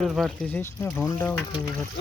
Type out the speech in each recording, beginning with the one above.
পারতেছিস না ফোনটাও উঠাতে পারছিস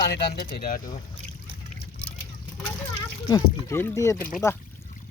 পানি টানতে ঢেল দিয়ে তো বোধা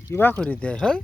কিবা করে দেয় হয়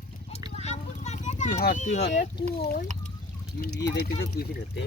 তুই দেখতে তো পুষি ধরতে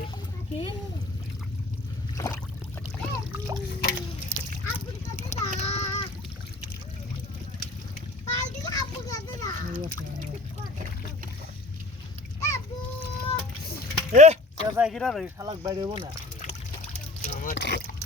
শালাক বাইরে না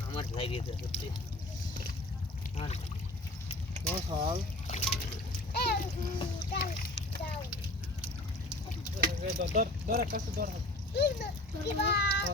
আমার লাগিয়েছে সত্যি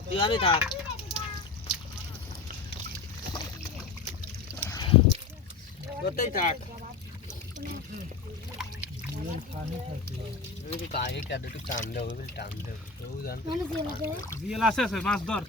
তুই আমি থাক কোথায় থাক আগে কেন একটু টান দেবো টান দেবো জিএল আছে মাছ ধর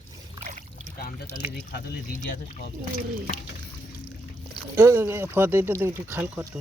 টানতে তাহলে খাদলে রিজি আছে সব ফদ এটা তো একটু খাল করতো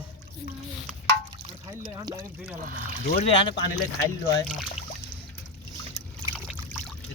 ধরলে এখানে পানি লে খাইল হয়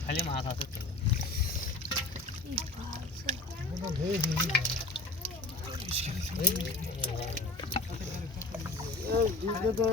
খালি মাছ আছে তো